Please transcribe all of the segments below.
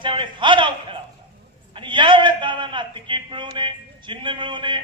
मागच्या वेळेस हा डाव खेळला होता आणि यावेळेस दादांना तिकीट मिळू नये, चिन्ह मिळू नये,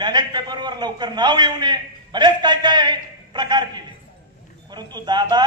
बॅलेट पेपरवर लवकर नाव येऊ नये, बरेच काय काय प्रकार केले. परंतु दादा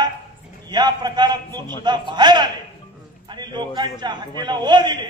या प्रकारातून सुद्धा बाहेर आले आणि लोकांच्या हाकेला ओ दिले.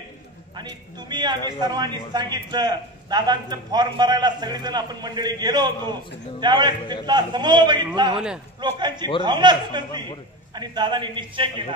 आणि तुम्ही आम्ही सर्वांनी सांगितलं, दादांचं फॉर्म भरायला सगळेजण आपण मंडळी गेलो होतो, त्यावेळेस तिथला समूह बघितला, लोकांची भावना सुटली आणि दादांनी निश्चय केला.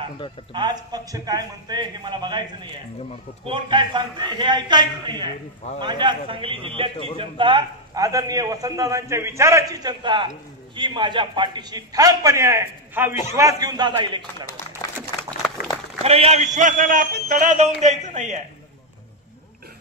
आज पक्ष काय म्हणतोय हे मला बघायचं नाहीये, कोण काय सांगतोय हे ऐकायचं नाहीये. माझ्या सांगली जिल्ह्याची जनता, आदरणीय वसंतदादांच्या विचाराची जनता ही माझ्या पाठीशी ठामपणे आहे. हा विश्वास घेऊन दादा इलेक्शन लढवत. खरं या विश्वासाला आपण तडा जाऊन द्यायचं नाहीये.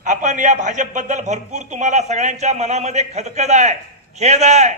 आपण या भाजप बद्दल भरपूर तुम्हाला सगळ्यांच्या मनामध्ये खदखद आहे, खेद आहे.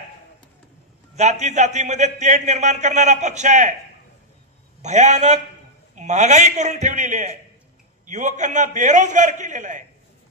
जाती जातीमध्ये तेढ निर्माण करणारा पक्ष आहे, भयानक महागाई करून ठेवलेली आहे, युवकांना बेरोजगार केलेला आहे.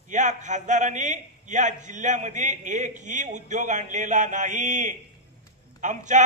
या खासदारांनी या जिल्ह्यामध्ये एकही उद्योग आणलेला नाही. आमच्या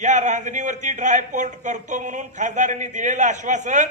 या रांजणीवरती ड्रायपोर्ट करतो म्हणून खासदारांनी दिलेलं आश्वासन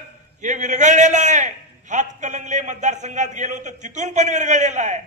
हे विरघळलेलं आहे. हातकणंगले मतदारसंघात गेलो तर तिथून पण विरघळलेलं आहे.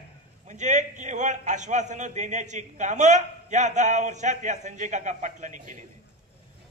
म्हणजे केवळ आश्वासनं देण्याची कामं या 10 वर्षात या संजय काका पाटलांनी केलेली.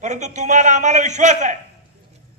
परंतु तुम्हाला आम्हाला विश्वास आहे,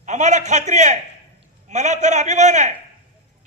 आम्हाला खात्री आहे, मला तर अभिमान आहे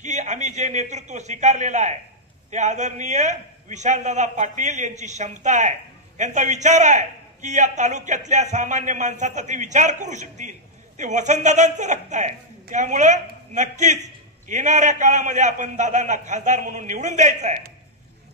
की आम्ही जे नेतृत्व स्वीकारलेलं आहे ते आदरणीय विशालदादा पाटील यांची क्षमता आहे, यांचा विचार आहे की या तालुक्यातल्या सामान्य माणसाचा ते विचार करू शकतील. ते वसंतदादांचं रक्त आहे. त्यामुळं नक्कीच येणाऱ्या काळामध्ये आपण दादांना खासदार म्हणून निवडून द्यायचं आहे.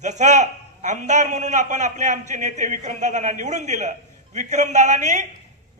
जसं आमदार म्हणून आपण आमचे नेते विक्रमदादांना निवडून दिलं, विक्रमदादांनी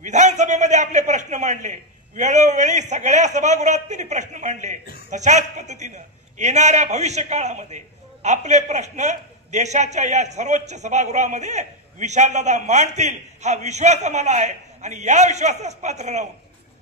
विधानसभेमध्ये आपले प्रश्न मांडले, वेळोवेळी सगळ्या सभागृहात त्यांनी प्रश्न मांडले. तशाच पद्धतीनं येणाऱ्या भविष्य काळामध्ये आपले प्रश्न देशाच्या या सर्वोच्च सभागृहामध्ये विशालदादा मांडतील हा विश्वास आम्हाला आहे. आणि या विश्वासास पात्र राहून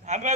आम्ही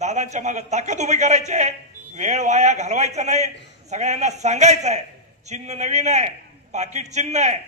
दादांच्या मागे ताकद उभी करायची आहे. वेळ वाया घालवायचा नाही. सगळ्यांना सांगायचं आहे, चिन्ह नवीन आहे, पाकिट चिन्ह आहे,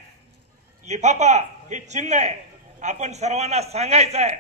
लिफाफा हे चिन्ह आहे. आपण सर्वांना सांगायचं आहे.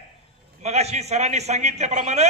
मगाशी सरांनी सांगितल्याप्रमाणे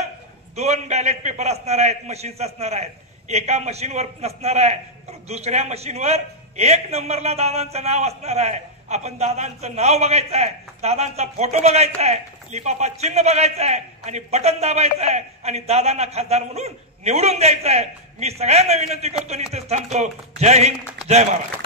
2 बॅलेट पेपर असणार आहेत, मशीन्स असणार आहेत. एका मशीनवर नसणार आहे तर दुसऱ्या मशीनवर 1 नंबरला दादांचं नाव असणार आहे. आपण दादांचं नाव बघायचं आहे, दादांचा फोटो बघायचा आहे, लिफाफा चिन्ह बघायचं आहे आणि बटन दाबायचं आहे आणि दादांना खासदार म्हणून निवडून द्यायचं आहे. मी सगळ्यांना विनंती करतो आणि इथेच थांबतो. जय हिंद, जय महाराष्ट्र.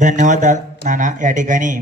धन्यवाद नाना. या ठिकाणी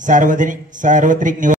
सार्वत्रिक